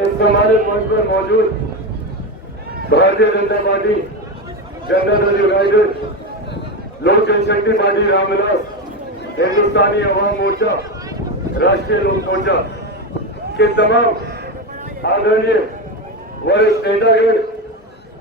इस सम्मानित मंच पर मौजूद भारतीय जनता पार्टी, जनता दल यूनाइटेड, लोक जनशक्ति पार्टी रामविलास, हिंदुस्तानी अवाम मोर्चा, राष्ट्रीय लोक मोर्चा के तमाम आदरणीय वरिष्ठ नेतागण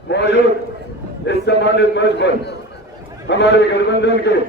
मौजूद इस सम्मानित मंच पर हमारे गठबंधन के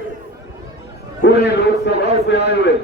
पूरी लोकसभा से आए हुए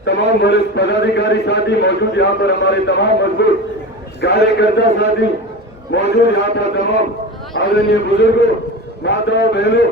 तमाम वरिष्ठ पदाधिकारी साथी मौजूद, यहाँ पर हमारे तमाम मजबूत कार्यकर्ता साथी मौजूद, यहाँ पर तमाम आदरणीय बुजुर्गों, माताओं, बहनों,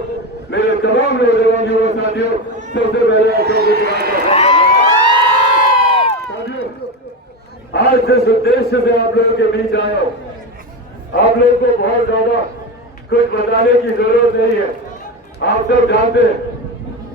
मेरे तमाम नौजवान युवा साथियों, सबसे पहले आज जिस उद्देश्य से आप लोगों के बीच आया हूं, आप लोगों को बहुत ज्यादा कुछ बताने की जरूरत नहीं है। आप सब जानते हैं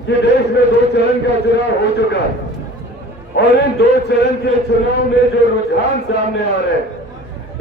कि देश में 2 चरण का चुनाव हो चुका है और इन 2 चरण के चुनाव में जो रुझान सामने आ रहे हैं,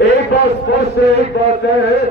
एक बात स्पष्ट है, एक बात तय है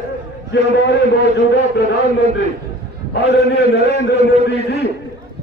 कि हमारे मौजूदा प्रधानमंत्री आदरणीय नरेंद्र मोदी जी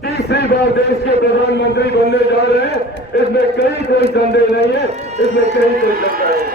तीसरी बार देश के प्रधानमंत्री बनने जा रहे हैं। इसमें कहीं कोई संदेह नहीं है, इसमें कहीं कोई शंका नहीं।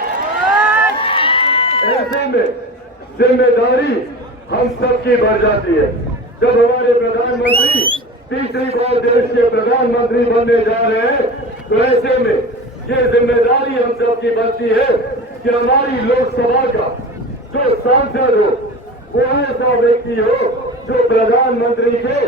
ऐसे में जिम्मेदारी हम सबकी बढ़ जाती है। जब हमारे प्रधानमंत्री तीसरी बार देश के प्रधानमंत्री बनने जा रहे हैं, तो ऐसे में ये जिम्मेदारी हम सबकी बनती है कि हमारी लोकसभा का जो सांसद हो वो ऐसा व्यक्ति हो जो प्रधानमंत्री के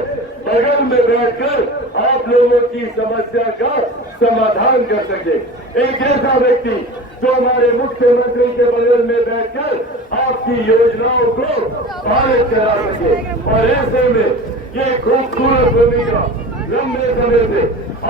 बगल में बैठकर आप लोगों की समस्या का समाधान कर सके। एक ऐसा व्यक्ति जो हमारे मुख्यमंत्री के बगल में बैठकर आपकी योजनाओं को पारित करा सके। और ऐसे में ये खूबसूरत भूमिका लंबे समय से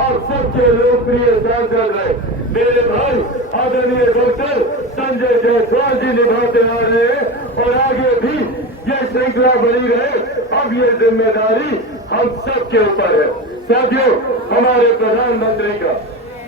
आप सबके लोकप्रिय सांसद रहे मेरे भाई आदरणीय डॉक्टर संजय जायसवाल जी निभाते आ रहे हैं और आगे भी ये श्रृंखला बनी रहे। अब ये जिम्मेदारी हम सबके ऊपर है। साथियों, हमारे प्रधानमंत्री का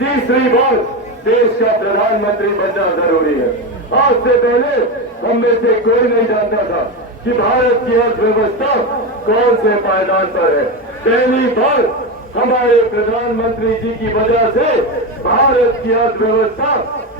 तीसरी बार देश का प्रधानमंत्री बनना जरूरी है। आज से पहले हम में से कोई नहीं जानता था कि भारत की अर्थव्यवस्था कौन से पायदान पर है। पहली बार हमारे प्रधानमंत्री जी की वजह से भारत की अर्थव्यवस्था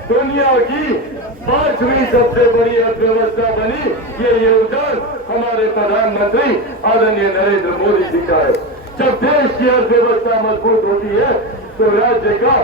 दुनिया की 5वीं सबसे बड़ी अर्थव्यवस्था बनी। ये योगदान हमारे प्रधानमंत्री आदरणीय नरेंद्र मोदी जी का है। जब देश की अर्थव्यवस्था मजबूत होती है तो राज्य का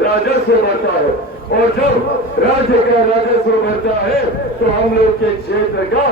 राजस्व बढ़ता है और जब राज्य का राजस्व बढ़ता है तो हम लोग के क्षेत्र का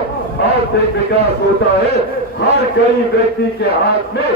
आर्थिक विकास होता है। हर गरीब व्यक्ति के हाथ में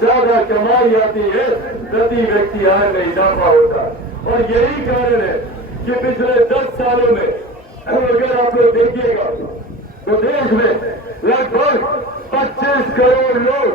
ज्यादा कमाई आती है, प्रति व्यक्ति आय में इजाफा होता है। और यही कारण है कि पिछले 10 सालों में अगर आप लोग देखिएगा तो देश में लगभग 25 करोड़ लोग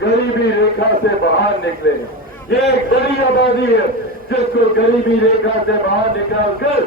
गरीबी रेखा से बाहर निकले हैं। ये एक बड़ी आबादी है जिसको गरीबी रेखा से बाहर निकालकर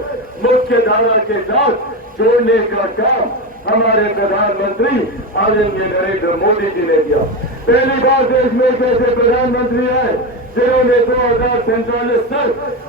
मुख्य धारा के साथ जोड़ने का काम हमारे प्रधानमंत्री आदरणीय नरेंद्र मोदी जी ने किया। पहली बार देश में एक ऐसे प्रधानमंत्री आए जिन्होंने 2047 तक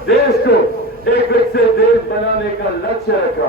देश को एक विकसित देश बनाने का लक्ष्य रखा।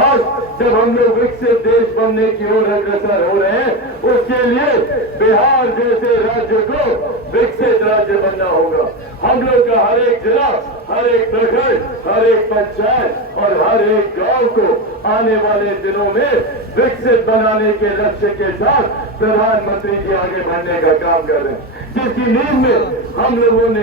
आज जब हम लोग विकसित देश बनने की ओर अग्रसर हो रहे हैं, उसके लिए बिहार जैसे राज्य को विकसित राज्य बनना होगा। हम लोग का हर एक जिला, हर एक प्रखंड, हर एक पंचायत और हर एक गांव को आने वाले दिनों में विकसित बनाने के लक्ष्य के साथ प्रधानमंत्री जी आगे बढ़ने का काम कर रहे हैं, जिसकी नींव में हम लोगों ने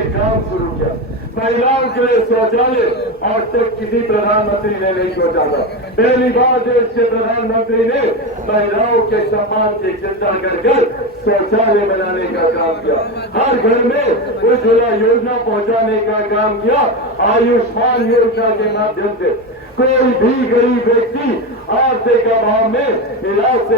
काम शुरू किया। महिलाओं के लिए शौचालय आज तक किसी प्रधानमंत्री ने नहीं सोचा था। पहली बार देश के प्रधानमंत्री ने महिलाओं के सम्मान की चिंता कर शौचालय बनाने का काम किया। हर घर में उज्ज्वला योजना पहुंचाने का काम किया। आयुष्मान योजना के माध्यम से कोई भी गरीब व्यक्ति आर्थिक अभाव में इलाज से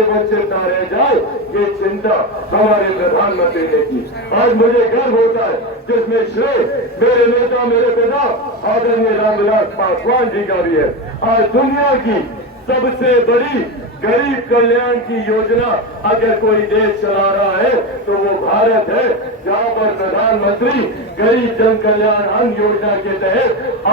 वंचित न रह जाए, ये चिंता हमारे प्रधानमंत्री ने की। आज मुझे गर्व होता है जिसमें श्रेय मेरे नेता, मेरे पिता आदरणीय रामविलास पासवान जी का भी है। आज दुनिया की सबसे बड़ी गरीब कल्याण की योजना अगर कोई देश चला रहा है तो वो भारत है, जहां पर प्रधानमंत्री गरीब जन कल्याण अन्न योजना के तहत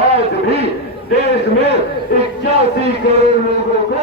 आज भी देश में 81 करोड़ लोगों को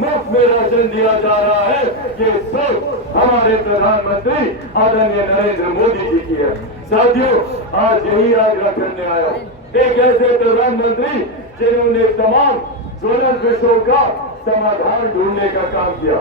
मुफ्त में राशन दिया जा रहा है। ये सब हमारे प्रधानमंत्री आदरणीय नरेंद्र मोदी जी की है। साथियों, आज यही आग्रह करने आया हूं, एक ऐसे प्रधानमंत्री जिन्होंने तमाम ज्वलंत विषयों का समाधान ढूंढने का काम किया,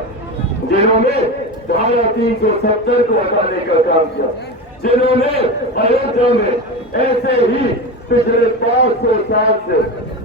जिन्होंने धारा 370 को हटाने का काम किया, जिन्होंने अयोध्या में ऐसे ही पिछले 500 साल से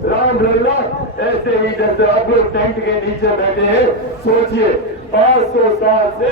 रामलला ऐसे ही जैसे आप लोग टेंट के नीचे बैठे हैं, सोचिए 500 साल से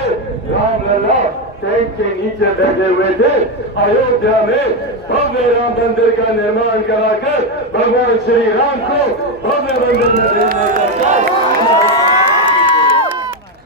रामलला टेंट के नीचे बैठे हुए थे। अयोध्या में भव्य राम मंदिर का निर्माण कराकर भगवान श्री राम को भव्य मंदिर में भेजने का काम,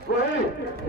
वही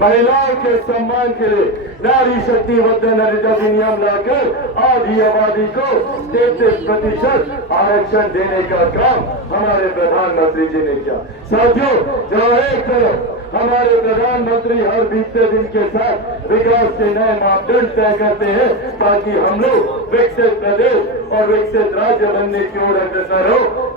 महिलाओं के सम्मान के लिए नारी शक्ति वर्धन अधिनियम लाकर आधी आबादी को 33% आरक्षण देने का काम हमारे प्रधानमंत्री जी ने किया। साथियों, जहाँ एक तरफ हमारे प्रधानमंत्री हर बीते दिन के साथ विकास के नए मापदंड तय करते हैं ताकि हम लोग विकसित प्रदेश और विकसित राज्य बनने की ओर अग्रसर हो,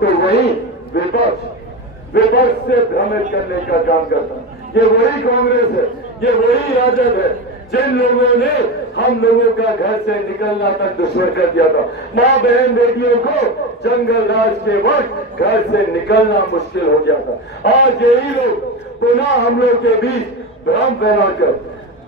तो वही विपक्ष से भ्रमित करने का काम करता है। ये वही कांग्रेस है, ये वही राजद है जिन लोगों ने हम लोगों का घर से निकलना तक दुश्मन कर दिया था। माँ बहन बेटियों को जंगल राज के वक्त घर से निकलना मुश्किल हो गया था। आज यही लोग पुनः हम लोग के बीच भ्रम फैलाकर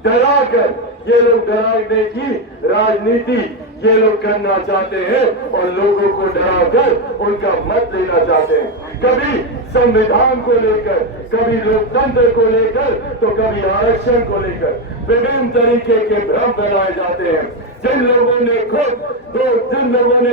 डराकर ये लोग डराने की राजनीति ये लोग करना चाहते हैं और लोगों को डराकर उनका मत लेना चाहते हैं। कभी संविधान को लेकर, कभी लोकतंत्र को लेकर, तो कभी आरक्षण को लेकर विभिन्न तरीके के भ्रम फैलाए जाते हैं। जिन लोगों ने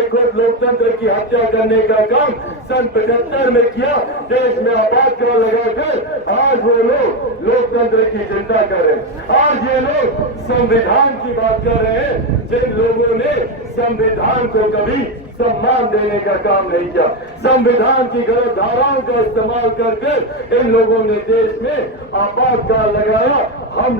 खुद लोकतंत्र की हत्या करने का काम सन 75 में किया, देश में आपातकाल लगाकर, आज वो लोग लोकतंत्र की चिंता कर रहे हैं। आज ये लोग संविधान की बात कर रहे हैं जिन लोगों ने संविधान को कभी सम्मान देने का काम नहीं किया। संविधान की गलत धाराओं का इस्तेमाल करके इन लोगों ने देश में आपातकाल लगाया, हम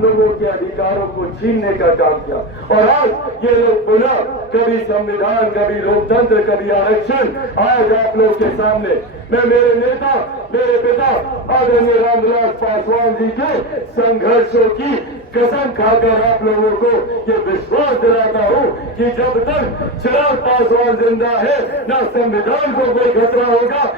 लोगों के अधिकारों को छीनने का काम किया। और आज ये लोग पुनः कभी संविधान, कभी लोकतंत्र, कभी आरक्षण, आज आप लोग के सामने मैं मेरे नेता, मेरे पिता आदरणीय रामविलास पासवान जी के संघर्षों की कसम खाकर आप लोगों को ये विश्वास दिलाता हूँ कि जब तक चिराग पासवान जिंदा है, ना संविधान को कोई खतरा होगा,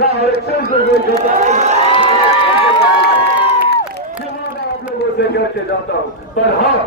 ना आरक्षण को कोई खतरा होगा। ये वादा आप लोगों से करके जाता हूँ। पर हाँ,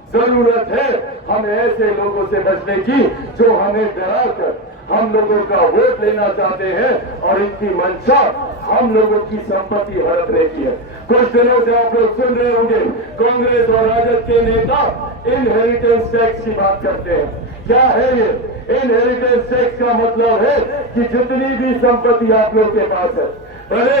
जरूरत है हमें ऐसे लोगों से बचने की जो हमें डरा कर हम लोगों का वोट लेना चाहते हैं और इनकी मंशा हम लोगों की संपत्ति हड़पने की है। कुछ दिनों से आप लोग सुन रहे होंगे कांग्रेस और राजद के नेता इनहेरिटेंस टैक्स की बात करते हैं। क्या है ये इनहेरिटेंस टैक्स? का मतलब है कि जितनी भी संपत्ति आप लोग के पास है, भले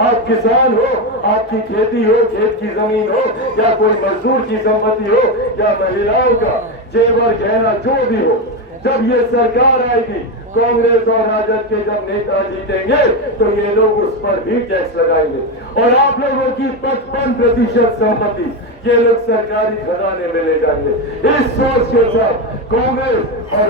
आप किसान हो, आपकी खेती हो, खेत की जमीन हो, या कोई मजदूर की संपत्ति हो, या महिलाओं का जेवर गहना जो भी हो, जब ये सरकार आएगी, कांग्रेस और राजद के जब नेता जीतेंगे, तो ये लोग उस पर भी टैक्स लगाएंगे और आप लोगों की 55% संपत्ति ये लोग सरकारी खजाने में ले जाएंगे। इस सोच के साथ कांग्रेस और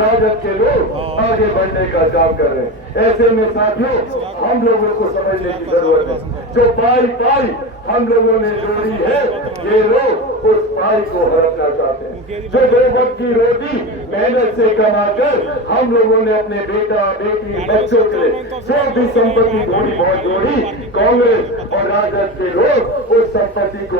राजद के लोग आगे बढ़ने का काम कर रहे हैं। ऐसे में साथियों, हम लोगों को समझने की जरूरत है, जो पाई हम लोगों ने जोड़ी है, ये लोग उस पाई को हड़पना चाहते हैं। जो 2 वक्त की रोटी मेहनत से कमाकर हम लोगों ने अपने बेटा बेटी बच्चों के लिए जो भी संपत्ति थोड़ी बहुत जोड़ी, कांग्रेस और राजद के लोग उस संपत्ति को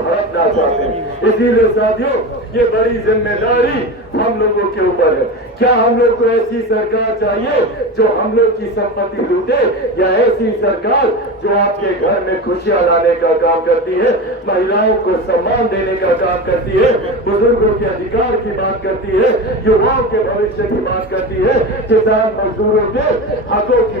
हड़पना चाहते हैं। इसीलिए साथियों, ये बड़ी जिम्मेदारी हम लोगों के ऊपर है। क्या हम लोग को ऐसी सरकार चाहिए जो हम लोग की संपत्ति लूटे, या ऐसी सरकार जो आपके घर में खुशियां लाने का काम करती है, महिलाओं को सम्मान देने का काम करती है, बुजुर्गों के अधिकार की बात करती है, युवाओं के भविष्य की बात करती है, किसान मजदूरों के हकों की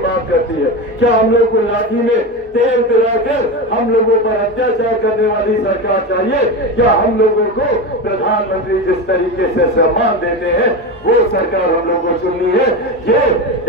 बात करती है? क्या हम लोग को लाठी में तेल पिलाकर हम लोगों पर अत्याचार करने वाली सरकार चाहिए, या हम लोगों को प्रधानमंत्री जिस तरीके से सम्मान देते हैं वो सरकार हम लोग को चुननी है? ये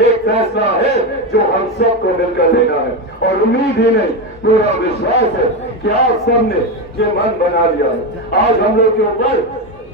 एक फैसला है जो हम सबको मिलकर लेना है और उम्मीद ही नहीं, पूरा विश्वास है कि आप सबने ये मन बना लिया है। आज हम लोग के ऊपर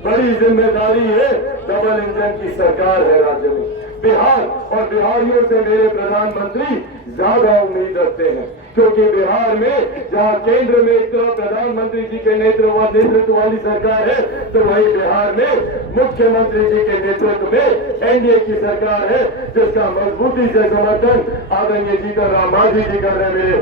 बड़ी जिम्मेदारी है। डबल इंजन की सरकार है राज्य में। बिहार और बिहारियों से मेरे प्रधानमंत्री ज्यादा उम्मीद रखते हैं, क्योंकि बिहार में जहां केंद्र में एक तरफ प्रधानमंत्री जी के नेतृत्व वाली सरकार है, तो वहीं बिहार में मुख्यमंत्री जी के नेतृत्व में एनडीए की सरकार है, जिसका मजबूती से समर्थन आदरणीय जीतन राम मांझी जी कर रहे हैं। मेरे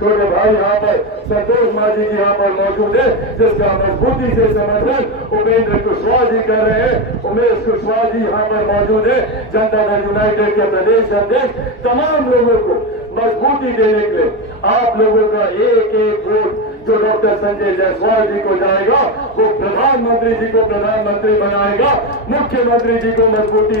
छोटे भाई यहाँ पर संतोष मांझी जी यहाँ पर मौजूद है, जिसका मजबूती से समर्थन उपेंद्र कुशवाहा जी कर रहे हैं। उमेश कुशवाहा जी यहाँ पर मौजूद है, जनता दल यूनाइटेड के प्रदेश अध्यक्ष। तमाम लोगों को मजबूती देने के लिए आप लोगों का एक एक वोट जो डॉक्टर संजय जायसवाल जी को जाएगा, वो प्रधानमंत्री जी को प्रधानमंत्री बनाएगा, मुख्यमंत्री जी को मजबूती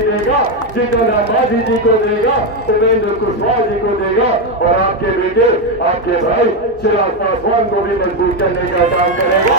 देगा, जीतन राम मांझी जी को देगा, उपेंद्र कुशवाहा जी को देगा, और आपके बेटे, आपके भाई चिराग पासवान को भी मजबूत करने का काम करेगा।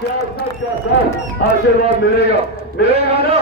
क्या सबका साथ आशीर्वाद मिलेगा? मिलेगा ना?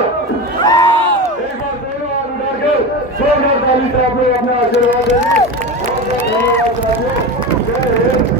एक बार दोनों हाथ उठाकर जोरदार ताली से आप लोग अपना आशीर्वाद देंगे। बहुत बहुत धन्यवाद साथियों। जय हिंद।